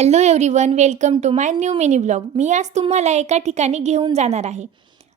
Hello everyone, welcome to my new mini blog. मी आज तुम्हाला एका ठिकाणी घेऊन जाणार आहे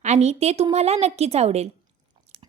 आणि ते तुम्हाला नक्कीच आवडेल.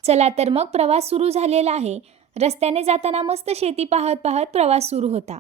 चला तर मग प्रवास सुरू झालेला आहे. रस्त्याने जाताना मस्त शेती पाहत पाहत प्रवास सुरू होता.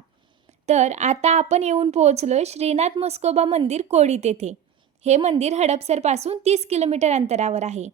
तर आता आपण येऊन पोहोचलो श्रीनाथ म्हस्कोबा मंदिर कोडीत येथे. हे मंदिर हडपसरपासून 30 किलोमीटर अंतरावर आहे.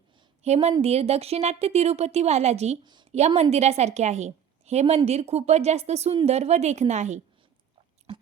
हे मंदिर दक्षिणात्य तिरुपती बालाजी या मंदिरासारखे आहे. हे मंदिर खूपच जास्त सुंदर व देखणं आहे.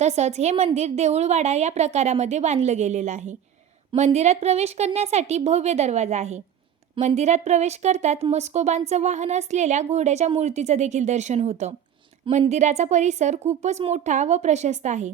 तसंच हे मंदिर देऊळवाडा या प्रकारामध्ये बांधलं गेलेलं आहे. मंदिरात प्रवेश करण्यासाठी भव्य दरवाजा आहे. मंदिरात प्रवेश करतात म्हस्कोबांचं वाहन असलेल्या घोड्याच्या मूर्तीचं देखील दर्शन होतं. मंदिराचा परिसर खूपच मोठा व प्रशस्त आहे.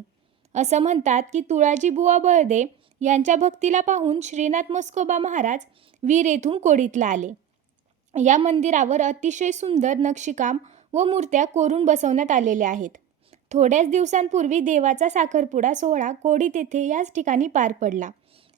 असं म्हणतात की तुळाजीबुवा बळदे यांच्या भक्तीला पाहून श्रीनाथ म्हस्कोबा महाराज वीर येथून कोडीतला आले. या मंदिरावर अतिशय सुंदर नक्षीकाम व मूर्त्या कोरून बसवण्यात आलेल्या आहेत. थोड्याच दिवसांपूर्वी देवाचा साखरपुडा सोहळा कोडीत येथे याच ठिकाणी पार पडला.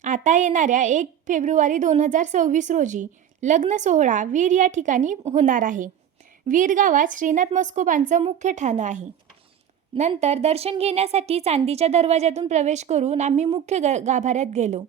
आता येणाऱ्या 1 फेब्रुवारी 2026 रोजी लग्न सोहळा वीर या ठिकाणी होणार आहे. वीर गावात श्रीनाथ म्हस्कोबांचं मुख्य ठाणं आहे. नंतर दर्शन घेण्यासाठी चांदीच्या दरवाजातून प्रवेश करून आम्ही मुख्य गाभाऱ्यात गेलो.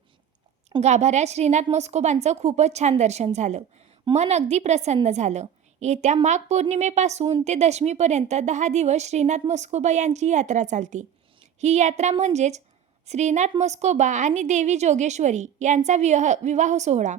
गाभाऱ्यात श्रीनाथ म्हस्कोबांचं खूपच छान दर्शन झालं. मन अगदी प्रसन्न झालं. येत्या माघ पौर्णिमेपासून ते दशमीपर्यंत 10 दिवस श्रीनाथ म्हस्कोबा यांची यात्रा चालते. ही यात्रा म्हणजेच श्रीनाथ म्हस्कोबा आणि देवी जोगेश्वरी यांचा विवाह सोहळा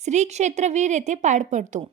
श्री क्षेत्र वीर येथे पार पडतो.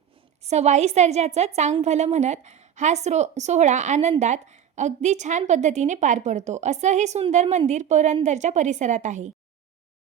सवाई सर्जाचं चांग भलं म्हणत हा सोहळा आनंदात अगदी छान पद्धतीने पार पडतो. असं हे सुंदर मंदिर पुरंदरच्या परिसरात आहे.